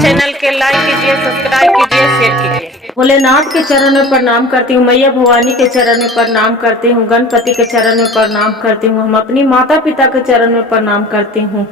Channel के like कीजिए, subscribe कीजिए, शेयर कीजिए। भोलेनाथ के चरण में प्रणाम करती हूँ, मैया भवानी के चरण में प्रणाम करती हूँ, गणपति के चरण में प्रणाम करती हूँ, हम अपनी माता पिता के चरण में प्रणाम करती हूँ।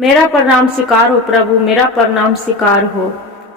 मेरा प्रणाम स्वीकार हो प्रभु, मेरा प्रणाम स्वीकार हो।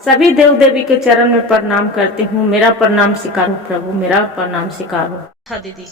सभी देव देवी के चरण में प्रणाम करती हूँ, मेरा प्रणाम स्वीकार हो प्रभु, मेरा प्रणाम स्वीकार हो। था दीदी,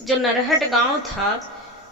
जो नरहट गांव था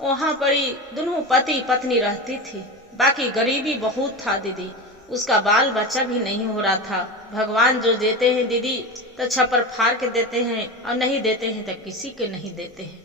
वहाँ पर ही दोनों पति पत्नी रहती थी। बाकी गरीबी बहुत था दीदी, उसका बाल बच्चा भी नहीं हो रहा था। भगवान जो देते हैं दीदी तो छप्पर फाड़ के देते हैं, और नहीं देते हैं तो किसी के नहीं देते हैं।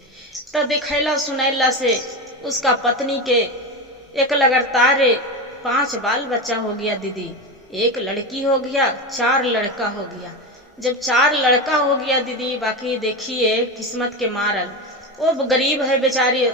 तो दिखैला सुनैला से उसका पत्नी के एक लगातार 5 बाल बच्चा हो गया दीदी। एक लड़की हो गया, 4 लड़का हो गया। जब 4 लड़का हो गया दीदी, बाकी देखिए किस्मत के मारल, वो गरीब है बेचारी,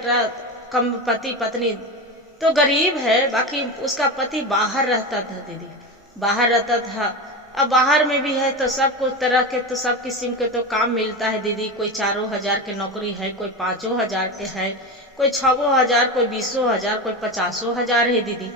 कम पति पत्नी तो गरीब है। बाकी उसका पति बाहर रहता था दीदी, बाहर रहता था। अब बाहर में भी है तो सबको तरह के, तो सब किस्म के तो काम मिलता है दीदी। कोई 4,000 के नौकरी है, कोई 5,000 के है, कोई 6,000, कोई 20,000, कोई 50,000 है दीदी।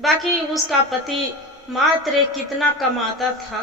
बाकी उसका पति मात्र कितना कमाता था,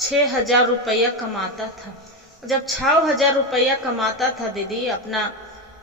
6,000 रुपया कमाता था। जब 6,000 रुपया कमाता था दीदी, अपना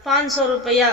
500 रुपया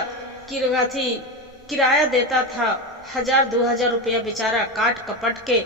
किराया देता था। 1,000-2,000 रुपया बेचारा काट कपट के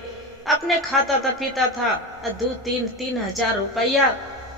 अपने खाता था, पीता था। 2-3 रुपया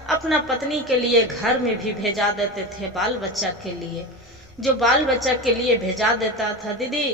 अपना पत्नी के लिए घर में भी भेजा देते थे, बाल बच्चा के लिए। जो बाल बच्चा के लिए भेजा देता था दीदी,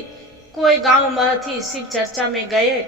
कोई गांव में थी शिव चर्चा में गए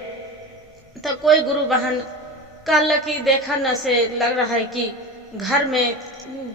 तो कोई गुरु बहन कहला कि देखा न से लग रहा है कि घर में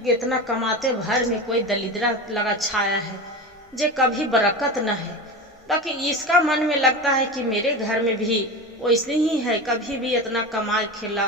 इतना कमाते, घर में कोई दलिद्रा लगा छाया है, जे कभी बरकत न है। बाकी इसका मन में लगता है कि मेरे घर में भी वैसे ही है, कभी भी इतना कमाए खेला।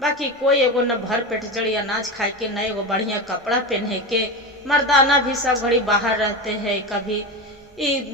बाकी कोई एगो न भर पेट जड़ी अनाज खाए के, न एगो बढ़िया कपड़ा पहने के। मर्दाना भी सब घड़ी बाहर रहते हैं, कभी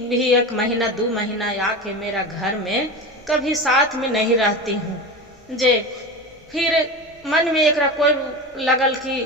भी 1 महीना 2 महीना आके मेरा घर में कभी साथ में नहीं रहती हूँ। जे फिर मन में एक कोई लगल कि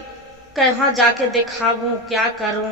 कहाँ जाके दिखाऊं, क्या करूं।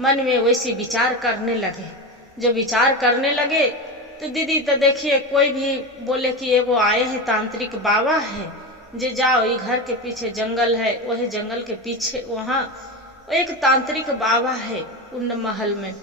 मन में वैसी विचार करने लगे। जो विचार करने लगे तो दीदी तो देखिए कोई भी बोले कि एगो आए हैं तांत्रिक बाबा है, जे जाओ ये घर के पीछे जंगल है, वही जंगल के पीछे वहाँ एक तांत्रिक बाबा है। उन महल में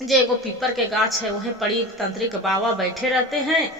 जे एगो पीपर के गाछ है, वहीं पड़ी तांत्रिक बाबा बैठे रहते हैं।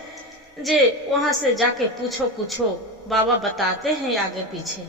जे वहां से जाके पूछो कुछो, बाबा बताते हैं आगे पीछे।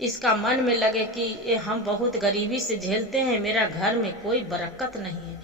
इसका मन में लगे कि ये हम बहुत गरीबी से झेलते हैं, मेरा घर में कोई बरकत नहीं है।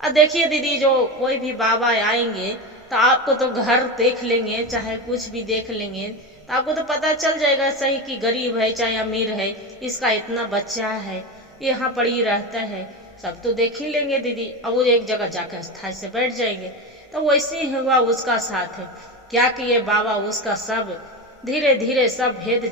अब देखिए दीदी, जो कोई भी बाबा आएंगे तो आपको तो घर देख लेंगे, चाहे कुछ भी देख लेंगे तो आपको तो पता चल जाएगा सही कि गरीब है चाहे अमीर है, इसका इतना बच्चा है, यहाँ पर ही रहता है, सब तो देख ही लेंगे दीदी। अब वो एक जगह जाकर स्थायी से बैठ जाएंगे। तो वैसे ही हुआ उसका साथ है। क्या किए बाबा, उसका सब धीरे धीरे सब भेद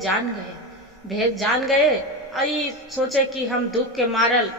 जान गए। आई सोचे कि हम दुख के मारल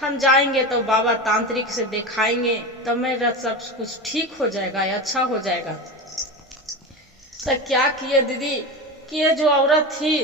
हम जाएंगे तो बाबा तांत्रिक से दिखाएंगे तो मेरा सब कुछ ठीक हो जाएगा, अच्छा हो जाएगा। तो क्या किए दीदी कि ये जो औरत थी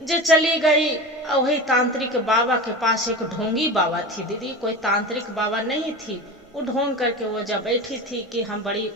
जो चली गई, वही तांत्रिक बाबा के पास एक ढोंगी बाबा थी दीदी, कोई तांत्रिक बाबा नहीं थी। वो ढोंग करके वो जब बैठी थी कि हम बड़ी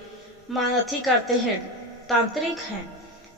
मानती करते हैं, तांत्रिक हैं।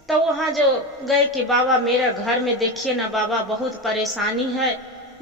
तो वहाँ जो गए कि बाबा मेरा घर में देखिए ना बाबा, बहुत परेशानी है,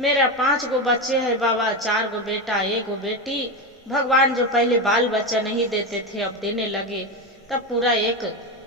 मेरा 5 गो बच्चे हैं बाबा, 4 गो बेटा 1 गो बेटी। भगवान जो पहले बाल बच्चा नहीं देते थे अब देने लगे, तब पूरा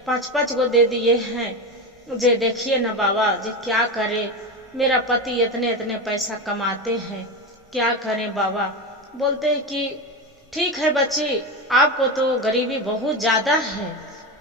5-5 गो दे दिए हैं। जे देखिए ना बाबा, जे क्या करे, मेरा पति इतने पैसा कमाते हैं, क्या करें बाबा। बोलते हैं कि ठीक है बच्ची, आपको तो गरीबी बहुत ज्यादा है,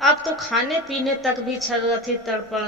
आप तो खाने पीने तक भी तड़पड़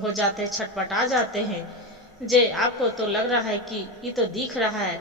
हो जाते, छटपटा जाते हैं। जे आपको तो लग रहा है कि ये तो दिख रहा है,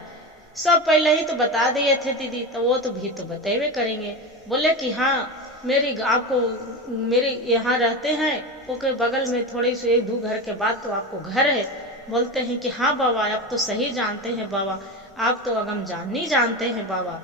सब पहले ही तो बता दिए थे दीदी, तो वो तो भी तो बतेवे करेंगे। बोले कि हाँ मेरे यहाँ रहते हैं, ओके बगल में थोड़ी सी 1-2 घर के बाद तो आपको घर है। बोलते हैं कि हाँ बाबा, आप तो सही जानते हैं बाबा, आप तो अगम जानी जानते हैं बाबा।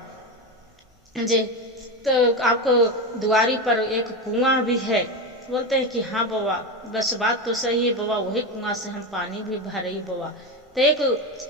जे तो आपको दुआरी पर एक कुआं भी है। बोलते हैं कि हाँ बाबा, बस बात तो सही है बाबा, वही कुआं से हम पानी भी भर रही बाबा। तो एक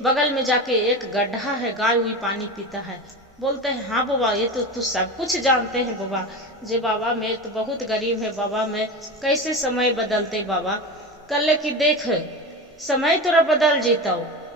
बगल में जाके एक गड्ढा है, गाय हुई पानी पीता है। बोलते हैं हाँ बाबा ये तो तू सब कुछ जानते हैं बाबा। जे बाबा मैं तो बहुत गरीब है बाबा, मैं कैसे समय बदलते बाबा। कल की देख समय तोरा बदल जीता,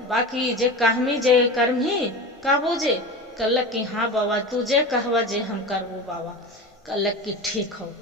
बाकी जे कहमी जे करमी कहबो जे। कल की हाँ बाबा तू जे कहवा जे हम करबो बाबा। कल की ठीक हो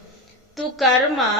तू कर्मा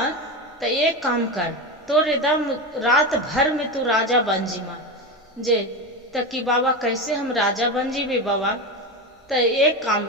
तो एक काम कर, तोर एकदम रात भर में तू राजा बन जीमा जे। तकी बाबा कैसे हम राजा बन जीबे बाबा। तो एक काम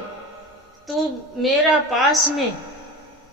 तू मेरा पास में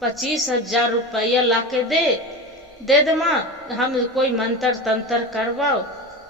25,000 रुपया ला के दे दे माँ, हम कोई मंत्र तंत्र करवाओ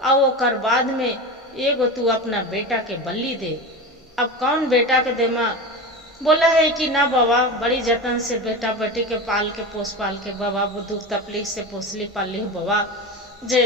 और ओकर बाद में एगो तू अपना बेटा के बलि दे। अब कौन बेटा के दे माँ। बोला है कि ना बाबा बड़ी जतन से बेटा बेटी के पाल के पोस पाल के बाबा वो दुख तकलीफ से पोसली पाली है बाबा। जे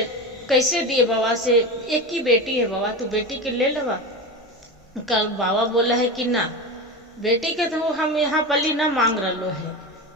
कैसे दिए बाबा से, एक ही बेटी है बाबा, तू बेटी के ले लेवा। कल बाबा बोला है कि ना बेटी के तो हम यहाँ बलि ना मांग रलो है,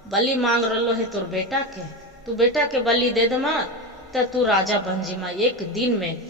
बलि मांग रलो है तोर बेटा के। तू बेटा के बलि दे दे माँ तो तू राजा बन जी माँ एक दिन में।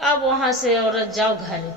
अब वहाँ से औरत जाओ घरे।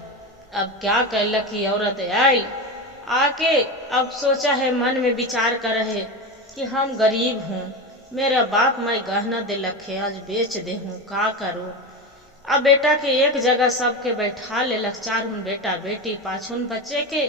अब क्या कहला कि औरत आई आके अब सोचा है मन में विचार कर है कि हम गरीब हूँ, मेरा बाप मैं गहना दिलक है आज बेच दे हूँ, का करूँ। अब बेटा के एक जगह सबके बैठा लेलक, 4 बेटा बेटी 5 बच्चे के।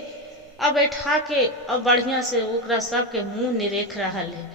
अब बैठा के अब बढ़िया से ओकरा सबके मुंह निरेख रहा है,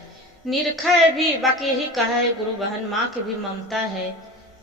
निरखा है भी। बाकी यही कहा है गुरु बहन माँ के भी ममता है,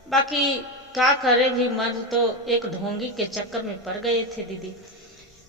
बाकी क्या करे भी मर्द तो एक ढोंगी के चक्कर में पड़ गए थे दीदी।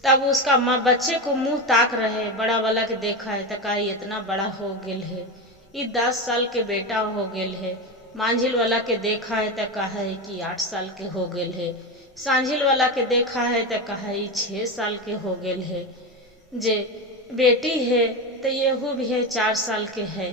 तब उसका माँ बच्चे को मुंह ताक रहे, बड़ा वाला के देखा है तो कहा इतना बड़ा हो गेल है, ये 10 साल के बेटा हो गेल है। मांझिल वाला के देखा है तो कहा है कि 8 साल के हो गेल है। सांझिल वाला के देखा है तो कहा है 6 साल के हो गेल है। जे बेटी है तो येहू भी है 4 साल के है।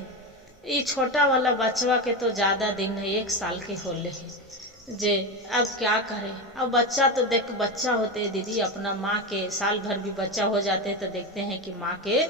ये छोटा वाला बचवा के तो ज़्यादा दिन है, 1 साल के होले है। जे अब क्या करें। अब बच्चा तो देख बच्चा होते दीदी अपना माँ के साल भर भी बच्चा हो जाते हैं तो देखते हैं कि माँ के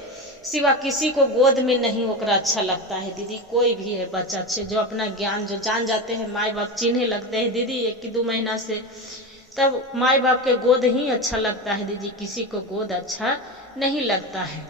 सिवा किसी को गोद में नहीं ओकरा अच्छा लगता है दीदी। कोई भी है बच्चा अच्छे जो अपना ज्ञान जो जान जाते हैं, माँ बाप चिन्हे लगते हैं दीदी 1-2 महीना से, तब माँ बाप के गोद ही अच्छा लगता है दीदी, किसी को गोद अच्छा नहीं लगता है।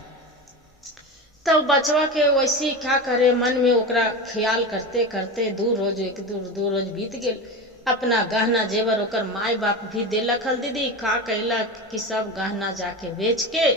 तब बचवा के वैसे क्या करे, मन में ओकरा ख्याल करते करते 2 रोज 1-2 रोज बीत गए। अपना गहना जेवर ओकर माई बाप भी देलक हल दीदी। का कहलक कि सब गहना जाके बेच के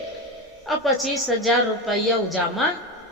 अब 25,000 रुपया जमा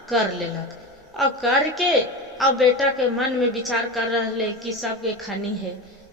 कर लेलक। अब करके अब बेटा के मन में विचार कर रहे कि सबके खानी है,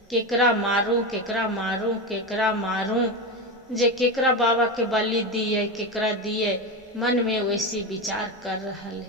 केकरा मारूं केकरा मारूं केकरा मारूं, जे केकरा बाबा के बलि दिए केकरा दिए, मन में वैसी विचार कर रहा है।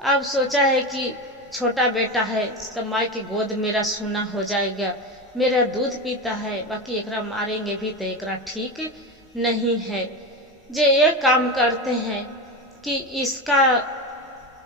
अब सोचा है कि छोटा बेटा है तो माँ की गोद मेरा सुना हो जाएगा, मेरा दूध पीता है, बाकी एकरा मारेंगे भी तो एकरा ठीक नहीं है। जे एक काम करते हैं कि इसका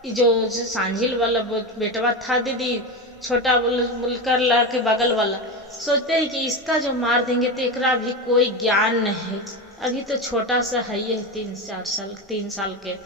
जो सांझिल वाला बेटवा था दीदी, छोटा बोलकर ला के बगल वाला, सोचते हैं कि इसका जो मार देंगे तो एकरा भी कोई ज्ञान नहीं, अभी तो छोटा सा है ये 3 साल के।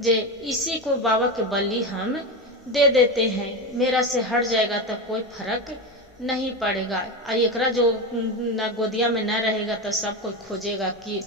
जे इसी को बाबा के बलि हम दे देते हैं, मेरा से हट जाएगा तो कोई फर्क नहीं पड़ेगा। एकरा जो न गोदिया में न रहेगा तो सब कोई खोजेगा कि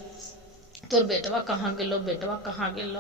तोर बेटवा कहाँ गेलो बेटवा कहाँ गेलो।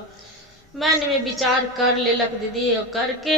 मन में विचार कर लेलक दीदी। करके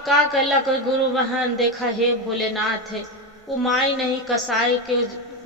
का कहलक गुरु बहन देखा हे भोलेनाथ है वो माई नहीं कसाई के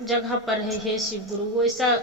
जगह पर है, हे शिव गुरु वैसा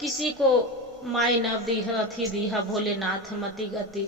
किसी को माई न दीह अथी दीहा भोलेनाथ मति गति।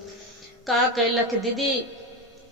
का कहलक दीदी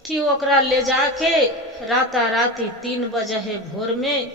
कि ओकरा ले जाके राती 3 बजे है भोर में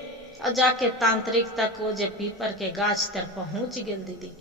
और जाके तांत्रिक तक वो जो पीपर के गाछ तर पहुँच गेल दीदी।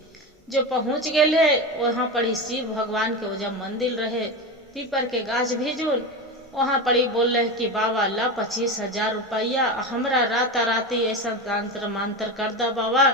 जो पहुँच गेल है वहाँ पर ही शिव भगवान के वजह मंदिर रहे, पीपर के गाछ भेजुल वहाँ पर ही बोल रहे कि बाबा ला 25,000 रुपया हमरा राती ऐसा तंत्र मंत्र कर दा बाबा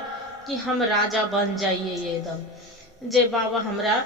कि हम राजा बन जाइए ये एकदम। जे बाबा हमरा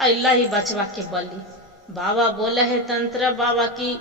अल्लाह ही बचवा के बलि। बाबा बोला है तंत्र बाबा की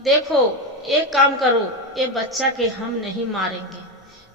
देखो एक काम करो, ये बच्चा के हम नहीं मारेंगे,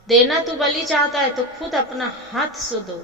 देना तू बलि चाहता है तो खुद अपना हाथ से दो,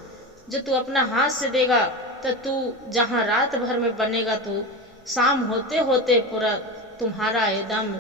जो तू अपना हाथ से देगा तो तू जहाँ रात भर में बनेगा तू शाम होते होते पूरा तुम्हारा एकदम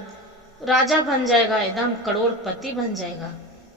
राजा बन जाएगा, एकदम करोड़पति बन जाएगा।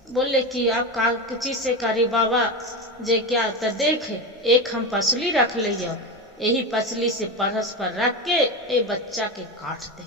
बोले कि आप का चीज से करी बाबा जे क्या तो देख एक हम पसली रख लिया, यही पसली से परस पर रख के ए बच्चा के काट दे।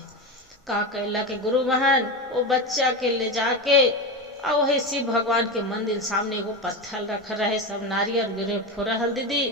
का कहला के गुरु बहन वो बच्चा के ले जाके और वही शिव भगवान के मंदिर सामने एगो पत्थर रख रहे, सब नारियल गिरे फोरहल दीदी,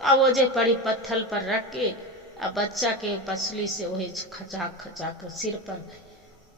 और वो जे पड़ी पत्थर पर रख के अब बच्चा के पसली से वही खचा खचा कर सिर पर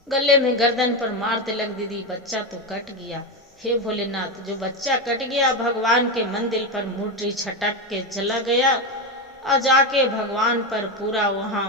गले में गर्दन पर मार दिलक दीदी, बच्चा तो कट गया। हे भोलेनाथ, जो बच्चा कट गया भगवान के मंदिर पर मूर्ति छटक के चला गया और जाके भगवान पर पूरा वहाँ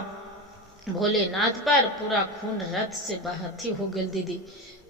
भोलेनाथ पर पूरा खून रथ से बहती हो गई दीदी।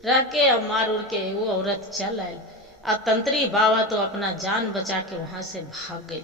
रह के और मार उड़ के वो औरत चल आई। अब तंत्री बाबा तो अपना जान बचा के वहां से भाग गए।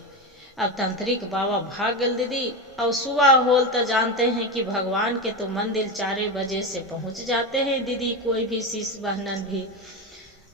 अब तंत्रिक बाबा भाग गए दीदी। और सुबह होल तो जानते हैं कि भगवान के तो मंदिर 4 बजे से पहुंच जाते हैं दीदी, कोई भी शीश बहनन भी।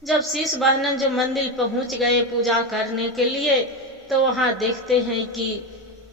जब शीश बहनन जो मंदिर पहुंच गए पूजा करने के लिए तो वहां देखते हैं कि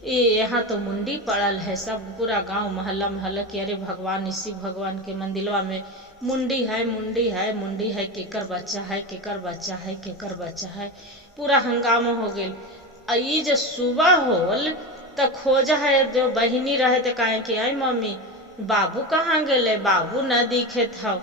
यहाँ तो मुंडी पड़ल है। सब पूरा गांव मोहल्ला मोहल्ला कि अरे भगवान, इसी भगवान के मंदिरवा में मुंडी है, मुंडी है, मुंडी है, केकर बच्चा है, केकर बच्चा है, केकर बच्चा है। पूरा हंगामा हो गया। ई जो सुबह होल तो खोजा है, जो बहिनी रहे तो कहे कि आई मम्मी बाबू कहाँ गेले, बाबू न दिखे था।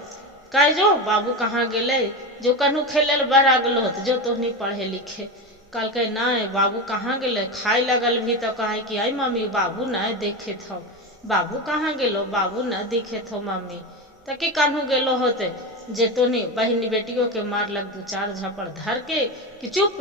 कहे जो बाबू कहाँ गेले, जो कन्हू खेले बड़ा गलो हो जो तो नहीं पढ़े लिखे। कल के ना बाबू कहाँ गेले, खाए लगल भी तो कहे कि आई मम्मी बाबू न देखे था, बाबू कहाँ गेलो, बाबू न दिखे थो मम्मी। तो कि कान्हू गेलो होते जे तो नहीं बहनी बेटियों के मार लग 2-4 झपड़ धर के कि चुप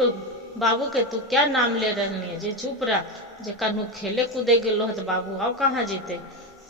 बाबू के तू क्या नाम ले रही है, जे चुप रहा। जे कान्हू खेले कूदे गेलो तो बाबू आओ कहाँ जीते।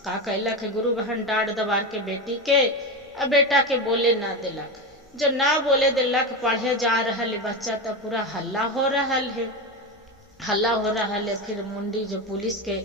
का कहलक है गुरु बहन डांट दबार के बेटी के, अब बेटा के बोले ना दिलक। जो ना बोले दिलक पढ़े जा रहा है बच्चा तो पूरा हल्ला हो रहा है, हल्ला हो रहा है। फिर मुंडी जो पुलिस के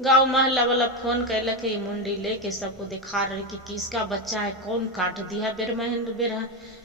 गांव मोहल्ला वाला फोन कैलक है, मुंडी लेके सबको दिखा रहे कि किसका बच्चा है, कौन काट दिया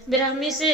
बेरहमी से,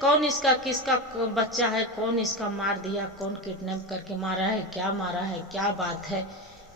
कौन इसका किसका बच्चा है, कौन इसका मार दिया, कौन किडनैप करके मारा है, क्या मारा है, क्या बात है।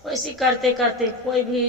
वैसे करते करते कोई भी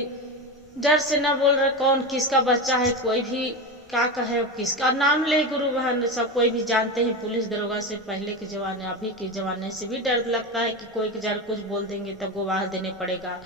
डर से न बोल रहे कौन किसका बच्चा है, कोई भी क्या कहे, किसका नाम ले। गुरु बहन सब कोई भी जानते हैं, पुलिस दरोगा से पहले के जमाने अभी के जमाने से भी डर लगता है कि कोई जरा कुछ बोल देंगे तो गवाह देने पड़ेगा,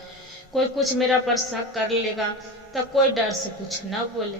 कोई कुछ मेरा पर शक कर लेगा, तो कोई डर से कुछ न बोले।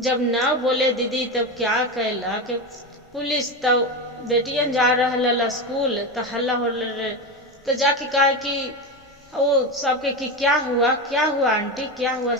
जब न बोले दीदी तब क्या कहला कि पुलिस तो बेटियन जा रहा स्कूल तो हल्ला हो रहे, तो जाके कहा कि वो सबके कि क्या हुआ आंटी, क्या हुआ।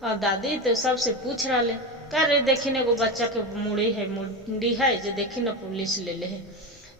और दादी तो सबसे पूछ रहा ले, कह रहे देखी न वो बच्चा के मुंडी है जो देखी न पुलिस ले ले है।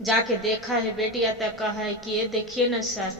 जाके देखा है बेटिया तक कहा है कि ये देखिए न सर,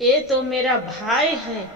ये तो मेरा भाई है,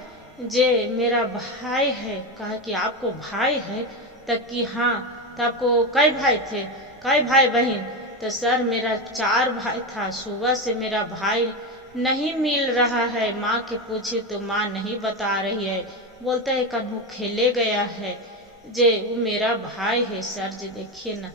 जे मेरा भाई है। कहा कि आपको भाई है, तब कि हाँ, तो आपको कई भाई थे, कई भाई बहन। तो सर मेरा 4 भाई था, सुबह से मेरा भाई नहीं मिल रहा है, माँ के पूछी तो माँ नहीं बता रही है, बोलते है कन्हू खेले गया है, जे वो मेरा भाई है सर जी देखिए ना।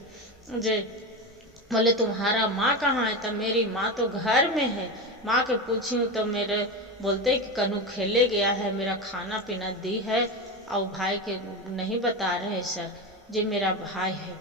जे बोले तुम्हारा माँ कहाँ है, तो मेरी माँ तो घर में है। माँ के पूछी तो मेरे बोलते कि कन्हू खेले गया है, मेरा खाना पीना दी है और भाई के नहीं बता रहे सर, जे मेरा भाई है।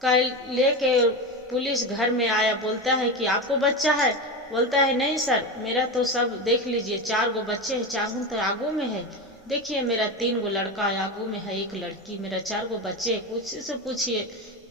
कल लेके पुलिस घर में आया, बोलता है कि आपको बच्चा है, बोलता है नहीं सर मेरा तो सब देख लीजिए 4 गो बच्चे हैं, 4 तो आगू में है, देखिए मेरा 3 गो लड़का आगू में है, 1 लड़की, मेरा 4 गो बच्चे, कुछ से पूछिए।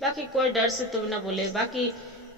बाकी कोई डर से तो न बोले। बाकी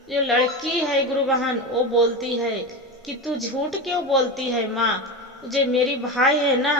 जो लड़की है गुरु बहन वो बोलती है कि तू झूठ क्यों बोलती है माँ, जो मेरी भाई है ना,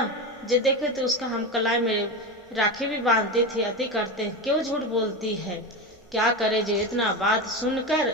जो देखे तो उसका हम कलाई में राखी भी बांधते थे, अति करते हैं, क्यों झूठ बोलती है। क्या करे जो इतना बात सुनकर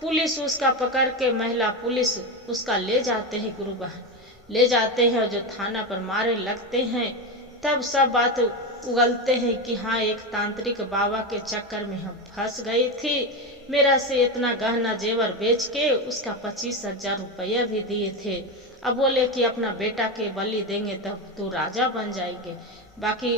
पुलिस उसका पकड़ के, महिला पुलिस उसका ले जाते हैं गुरु बहन, ले जाते हैं और जो थाना पर मारे लगते हैं। तब सब बात उगलते हैं कि हाँ एक तांत्रिक बाबा के चक्कर में हम फंस गई थी, मेरा से इतना गहना जेवर बेच के उसका 25,000 रुपया भी दिए थे। अब बोले कि अपना बेटा के बलि देंगे तब तो राजा बन जाएंगे। बाकी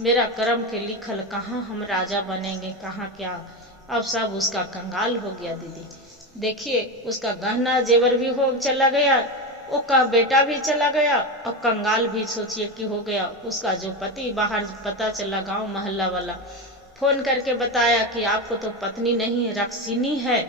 मेरा कर्म के लिखल कहाँ हम राजा बनेंगे, कहाँ क्या। अब सब उसका कंगाल हो गया दीदी। देखिए उसका गहना जेवर भी हो चला गया, उसका बेटा भी चला गया और कंगाल भी सोचिए कि हो गया। उसका जो पति बाहर पता चला गांव मोहल्ला वाला फोन करके बताया कि आपको तो पत्नी नहीं रक्सिनी है,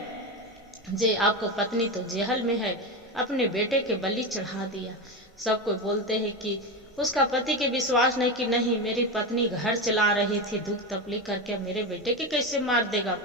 जे आपको पत्नी तो जेहल में है, अपने बेटे के बलि चढ़ा दिया। सब कोई बोलते हैं कि उसका पति के विश्वास नहीं कि नहीं मेरी पत्नी घर चला रही थी दुख तकलीफ करके, मेरे बेटे के कैसे मार देगा,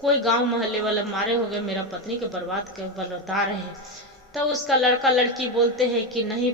कोई गांव मोहल्ले वाले मारे हो गए, मेरा पत्नी के बर्बाद कर बता रहे। तो उसका लड़का लड़की बोलते हैं कि नहीं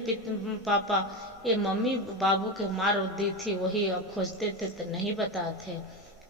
पापा, ये मम्मी बाबू के मार दी थी, वही अब खोजते थे तो नहीं बताते।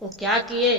वो क्या किए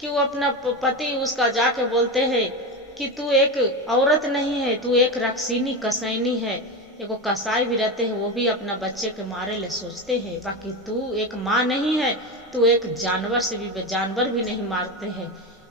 कि वो अपना पति उसका जाके बोलते हैं कि तू एक औरत नहीं है, तू एक रक्सिनी कसैनी है। एगो कसाई भी रहते हैं वो भी अपना बच्चे के मारे ले सोचते हैं, बाकी तू एक माँ नहीं है, तू एक जानवर से भी जानवर भी नहीं मारते हैं,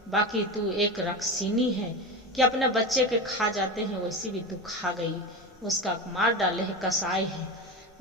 बाकी तू एक रक्सिनी है कि अपने बच्चे के खा जाते हैं, वैसी भी तू खा गई, उसका मार डाले है, कसाई है।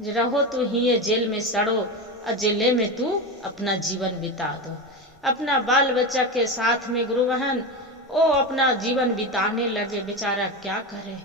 रहो तू ही जेल में सड़ो और जेले में तू अपना जीवन बिता दो। अपना बाल बच्चा के साथ में गुरु बहन वो अपना जीवन बिताने लगे। बेचारा क्या करे,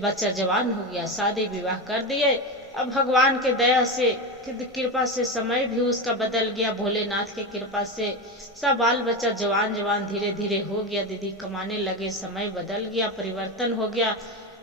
बच्चा जवान हो गया, शादी विवाह कर दिए। अब भगवान के दया से कृपा से समय भी उसका बदल गया, भोलेनाथ के कृपा से सब बाल बच्चा जवान जवान धीरे धीरे हो गया, दीदी कमाने लगे, समय बदल गया, परिवर्तन हो गया।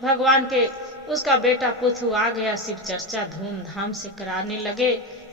भगवान के उसका बेटा पुथु आ गया, शिव चर्चा धूमधाम से कराने लगे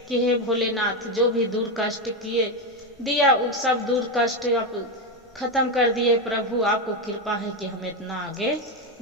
कि हे भोलेनाथ जो भी दूर कष्ट किए दिया वो सब दूर कष्ट आप खत्म कर दिए। प्रभु आपको कृपा है कि हम इतना आगे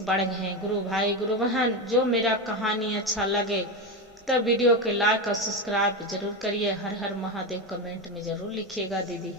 बढ़ गए हैं। गुरु भाई गुरु बहन जो मेरा कहानी अच्छा लगे तो वीडियो के लाइक और सब्सक्राइब जरूर करिए। हर हर महादेव कमेंट में जरूर लिखिएगा दीदी।